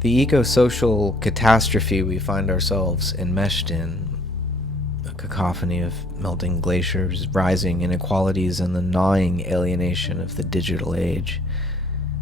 The eco-social catastrophe we find ourselves enmeshed in, a cacophony of melting glaciers, rising inequalities, and the gnawing alienation of the digital age,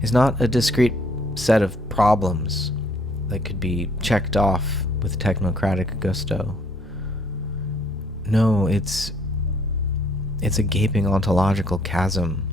is not a discrete set of problems that could be checked off with technocratic gusto. No, it's a gaping ontological chasm,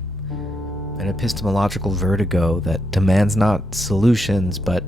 an epistemological vertigo that demands not solutions, but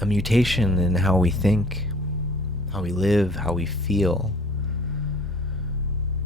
a mutation in how we think, how we live, how we feel.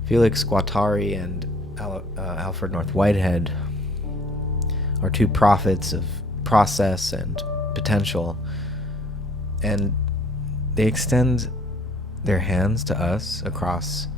Felix Guattari and Alfred Whitehead are two prophets of process and potential, and they extend their hands to us across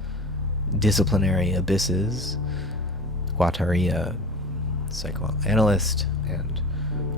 disciplinary abysses. Guattari, a psychoanalyst and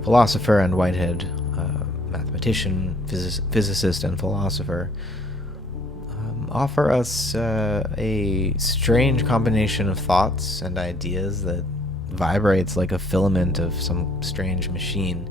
philosopher, and Whitehead, mathematician, physicist, and philosopher, offer us a strange combination of thoughts and ideas that vibrates like a filament of some strange machine.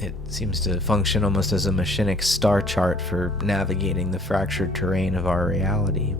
It seems to function almost as a machinic star chart for navigating the fractured terrain of our reality.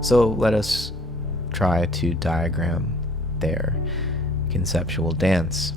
So let us try to diagram their conceptual dance.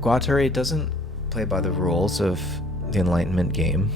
Guattari doesn't play by the rules of the Enlightenment game.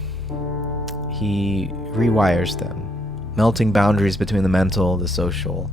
He rewires them, melting boundaries between the mental, the social,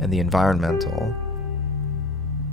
and the environmental.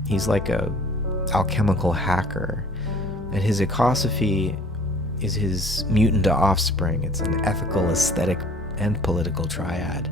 He's like a alchemical hacker, and his ecosophy is his mutant offspring. It's an ethical, aesthetic, and political triad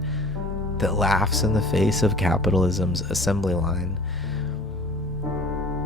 that laughs in the face of capitalism's assembly line.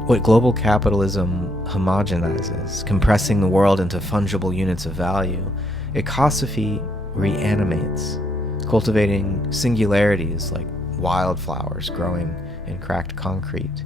What global capitalism homogenizes, compressing the world into fungible units of value, ecosophy reanimates, cultivating singularities like wildflowers growing in cracked concrete.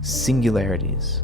Singularities,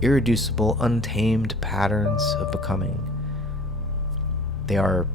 irreducible, untamed patterns of becoming. They are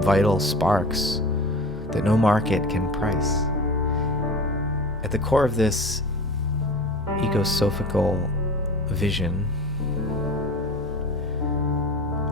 vital sparks that no market can price. At the core of this ecosophical vision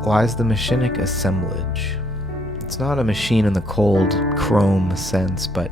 lies the machinic assemblage. It's not a machine in the cold chrome sense, but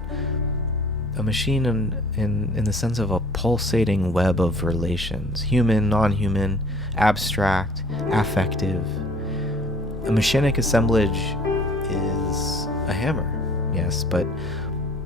a machine in the sense of a pulsating web of relations, human, non-human, abstract, affective. A machinic assemblage is a hammer, yes, but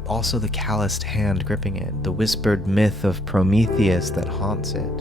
also the calloused hand gripping it, the whispered myth of Prometheus that haunts it,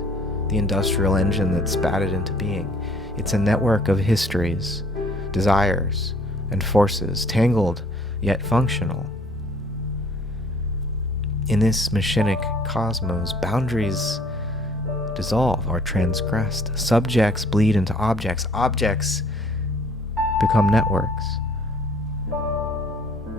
the industrial engine that spat it into being. It's a network of histories, desires, and forces, tangled yet functional. In this machinic cosmos, boundaries dissolve or transgressed. Subjects bleed into objects. Objects become networks.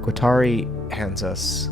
Guattari hands us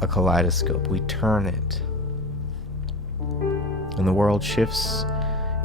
a kaleidoscope. We turn it, and the world shifts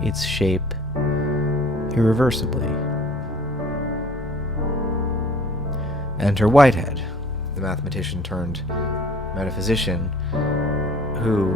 its shape irreversibly. Enter Whitehead, the mathematician turned metaphysician, who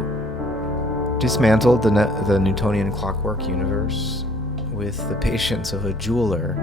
dismantled the Newtonian clockwork universe with the patience of a jeweler.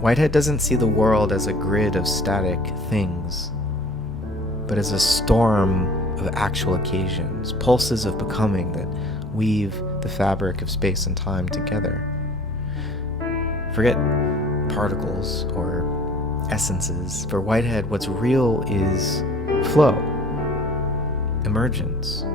Whitehead doesn't see the world as a grid of static things, but as a storm of actual occasions, pulses of becoming that weave the fabric of space and time together. Forget particles or essences. For Whitehead, what's real is flow, emergence,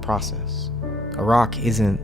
process. A rock isn't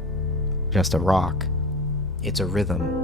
just a rock, it's a rhythm,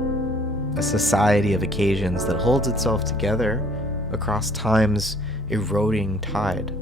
a society of occasions that holds itself together across time's eroding tide.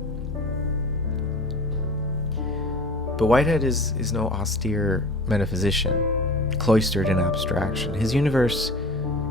But Whitehead is no austere metaphysician, cloistered in abstraction. His universe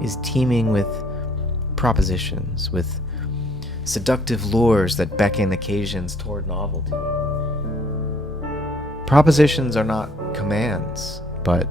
is teeming with propositions, with seductive lures that beckon occasions toward novelty. Propositions are not commands, but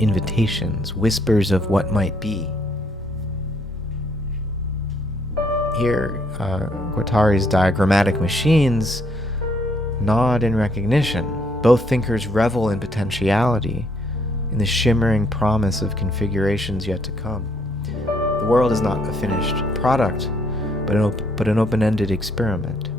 invitations, whispers of what might be. Here, Guattari's diagrammatic machines nod in recognition. Both thinkers revel in potentiality, in the shimmering promise of configurations yet to come. The world is not a finished product, but an open-ended experiment.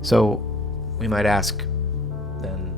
So, we might ask, then,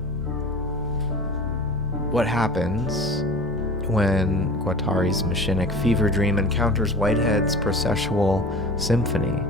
what happens when Guattari's Machinic fever dream encounters Whitehead's processual symphony?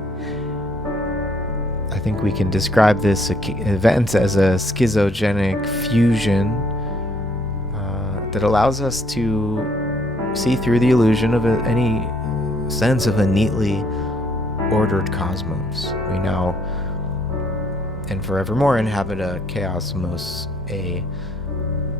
I think we can describe this event as a schizogenic fusion that allows us to see through the illusion of any sense of a neatly ordered cosmos. We now and forevermore inhabit a chaosmos, a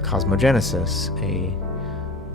cosmogenesis, a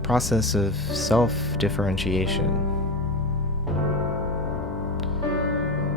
process of self-differentiation.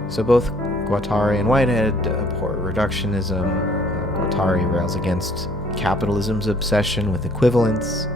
So both Guattari and Whitehead abhor reductionism. Guattari rails against capitalism's obsession with equivalence,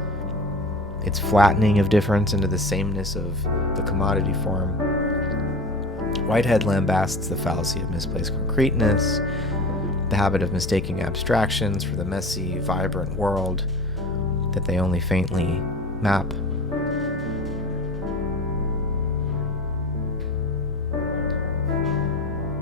its flattening of difference into the sameness of the commodity form. Whitehead lambasts the fallacy of misplaced concreteness, the habit of mistaking abstractions for the messy, vibrant world that they only faintly map.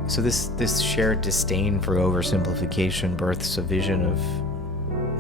So this shared disdain for oversimplification births a vision of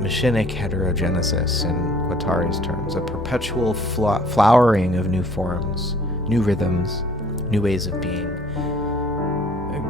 machinic heterogenesis in Guattari's terms, a perpetual flowering of new forms, new rhythms, new ways of being.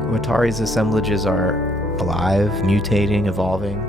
Guattari's assemblages are alive, mutating, evolving.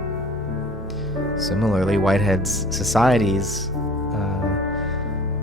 Similarly, Whitehead's societies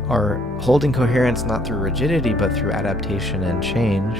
are holding coherence not through rigidity, but through adaptation and change.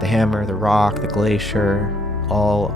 The hammer, the rock, the glacier, all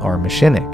are machinic,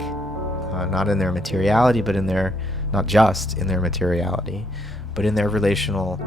not in their materiality, but in their, not just in their materiality, but in their relational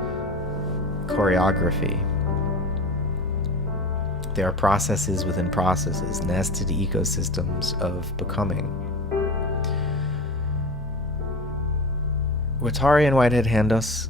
choreography. They are processes within processes, nested ecosystems of becoming. Guattari and Whitehead hand us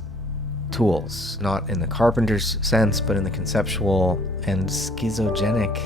tools, not in the carpenter's sense, but in the conceptual and schizogenic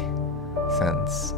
sense.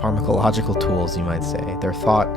Pharmacological tools, you might say. Their thought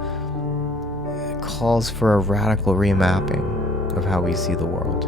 calls for a radical remapping of how we see the world.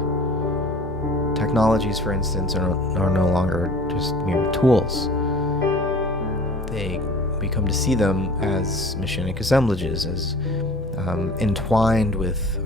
Technologies, for instance, are no longer just mere tools. We come to see them as machinic assemblages, as entwined with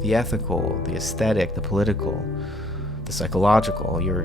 the ethical, the aesthetic, the political, the psychological. Your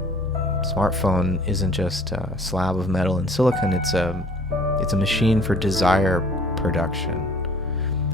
smartphone isn't just a slab of metal and silicon, it's a machine for desire production,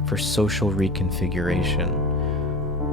for social reconfiguration,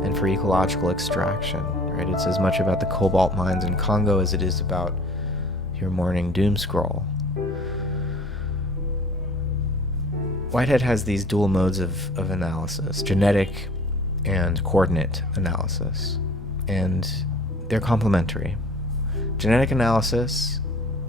and for ecological extraction, right? It's as much about the cobalt mines in Congo as it is about your morning doom scroll. Whitehead has these dual modes of analysis, genetic and coordinate analysis, and they're complementary. Genetic analysis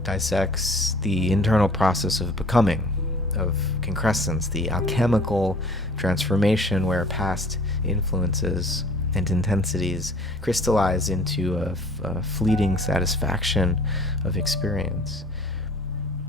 dissects the internal process of becoming, of concrescence, the alchemical transformation where past influences and intensities crystallize into a fleeting satisfaction of experience.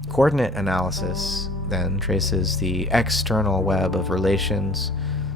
Coordinate analysis then traces the external web of relations,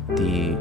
the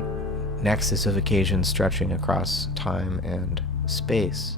nexus of occasions stretching across time and space.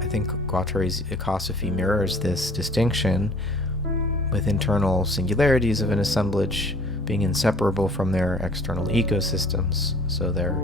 I think Guattari's Ecosophy mirrors this distinction, with internal singularities of an assemblage being inseparable from their external ecosystems. So their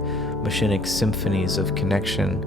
machinic symphonies of connection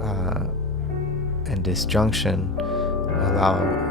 and disjunction allow,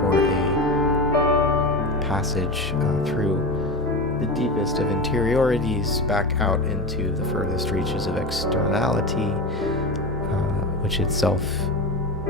for a passage through the deepest of interiorities back out into the furthest reaches of externality, which itself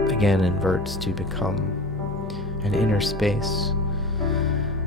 again inverts to become an inner space.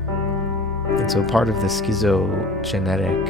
And so part of the schizogenetic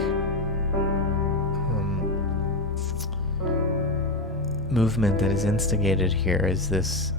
movement that is instigated here is this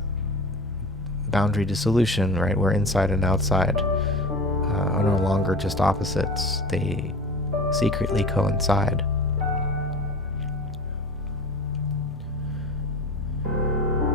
boundary dissolution, right, where inside and outside are no longer just opposites, they secretly coincide.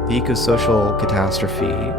The ecosocial catastrophe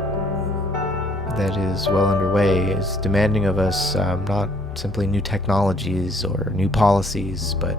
that is well underway is demanding of us not simply new technologies or new policies, but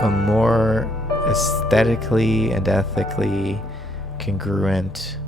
a more aesthetically and ethically congruent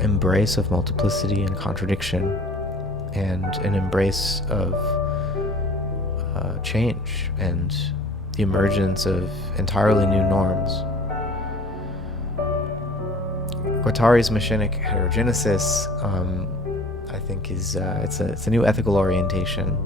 embrace of multiplicity and contradiction, and an embrace of change and the emergence of entirely new norms. Guattari's Machinic Heterogenesis, I think, is it's a new ethical orientation.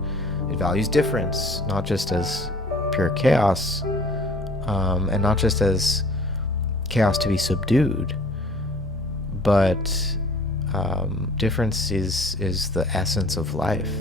It values difference, not just as pure chaos, and not just as chaos to be subdued, but difference is the essence of life,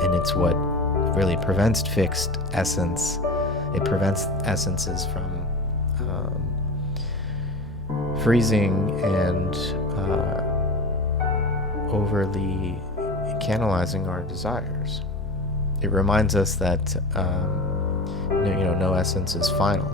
and it's what really prevents fixed essence. It prevents essences from freezing and overly canalizing our desires. It reminds us that no essence is final.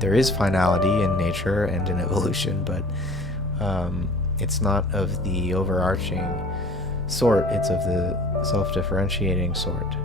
There is finality in nature and in evolution, but it's not of the overarching sort, it's of the self-differentiating sort.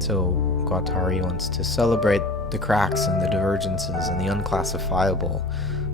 So Guattari wants to celebrate the cracks and the divergences and the unclassifiable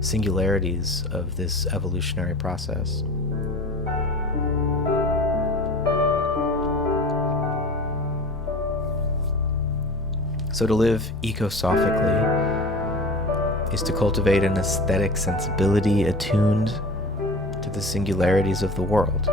singularities of this evolutionary process. So to live ecosophically is to cultivate an aesthetic sensibility attuned to the singularities of the world,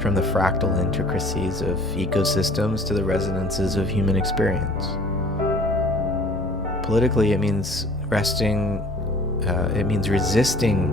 from the fractal intricacies of ecosystems to the resonances of human experience. Politically, it means resisting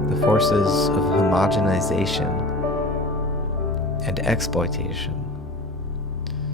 the forces of homogenization and exploitation,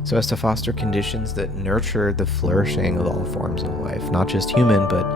so as to foster conditions that nurture the flourishing of all forms of life, not just human, but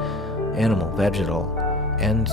animal, vegetal, and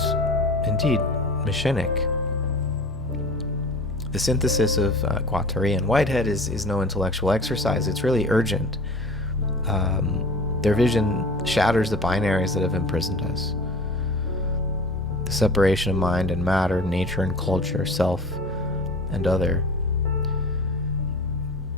indeed machinic. The synthesis of Guattari and Whitehead is no intellectual exercise. It's really urgent. Their vision shatters the binaries that have imprisoned us. The separation of mind and matter, nature and culture, self and other.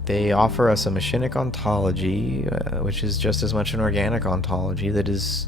They offer us a machinic ontology, which is just as much an organic ontology that is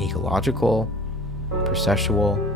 ecological, processual.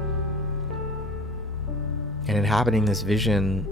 And inhabiting this vision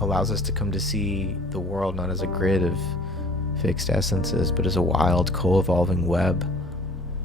allows us to come to see the world not as a grid of fixed essences, but as a wild, co-evolving web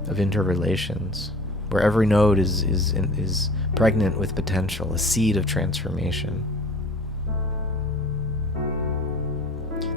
of interrelations, where every node is pregnant with potential, a seed of transformation.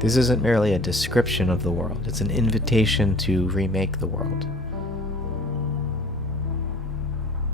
This isn't merely a description of the world, it's an invitation to remake the world.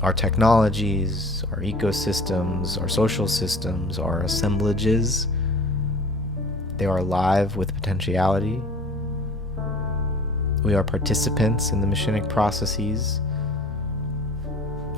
Our technologies, our ecosystems, our social systems, our assemblages, they are alive with potentiality. We are participants in the machinic processes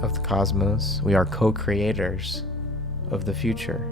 of the cosmos. We are co-creators of the future.